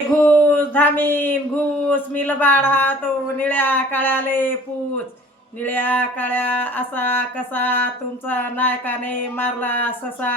घूस धामीन घूस मिलबाड हातो निळ्या काळ्याले पूस निळ्या काळ्या असा कसा तुमचा नायकाने मारला ससा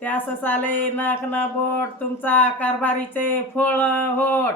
त्या ससाले नख न बोट तुमचा कारभारीचे फोळ होट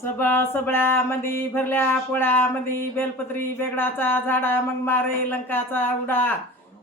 सबळ सबळ्यामध्ये भरल्या पोळ्यामध्ये बेलपत्री बेगडाचा झाडा मग मारे लंकाचा उडा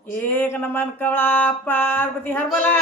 एक नमन कवळा पार्वती हरबला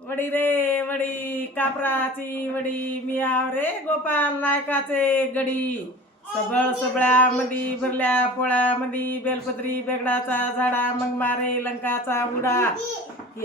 वडी रे वडी कापराची वडी मियाव रे गोपाल नायकाचे गडी सबळ सबळ्यामध्ये भरल्या पोळ्यामध्ये बेलपत्री बेगडाचा झाडा मग मारे लंकाचा उडा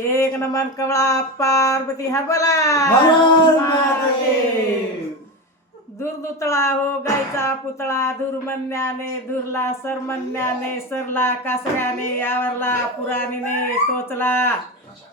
एक नमन कवळा पार्वती हरबला दुर्दुतळा हो गायचा पुतळा धुरमन्याने धुरला सरमन्याने सरला कासऱ्याने आवरला पुराणीने टोचला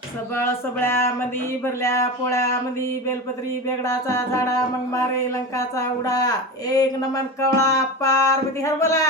सबळ सबळ्यामध्ये भरल्या पोळ्यामध्ये बेलपत्री बेगडाचा झाडा मग मारे लंकाचा उडा एक नमन कवळा पार्वती हरबला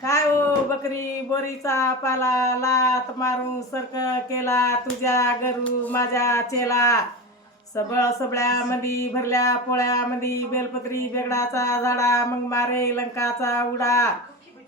काय हो बकरी बोरीचा पाला लात मारून सर्क केला तुझ्या गरू माझ्या चेला सबळ सबळ्यामध्ये भरल्या पोळ्यामध्ये बेलपत्री बेगडाचा झाडा मग मारे लंकाचा उडा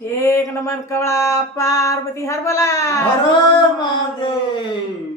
एक नमन कवळा पार्वती हरबला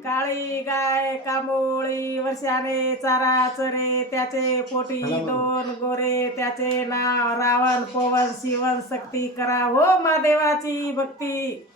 काळी गाय कांबोळी वर्षाने चारा चरे त्याचे पोटी दोन गोरे त्याचे नाव रावण पवन शिवन शक्ती करा हो महादेवाची भक्ती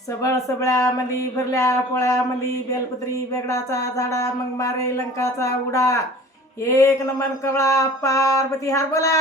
सबळ सबळ्यामध्ये भरल्या पोळ्यामध्ये बेलपत्री बेगडाचा झाडा मग मारे लंकाचा उडा एक नमन कवळा पार्वती हरबला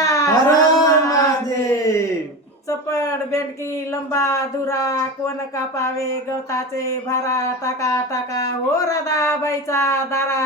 चपड बेंडकी लंबा धुरा कोण कापावे गवताचे भारा टाका टाका हो राधाबाईचा दारा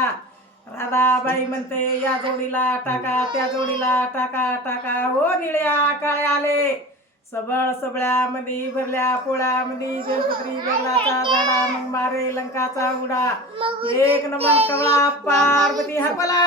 राधाबाई म्हणते या जोडीला टाका त्या जोडीला टाका टाका हो निळ्या काळ्याले सबळ सबळ्यामध्ये भरल्या पोळ्यामध्ये बेलपत्री बेगडाचा झाडा मग मारे लंकाचा उडा एक नमन कवळा पार्वती हरबला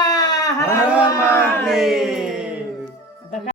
हर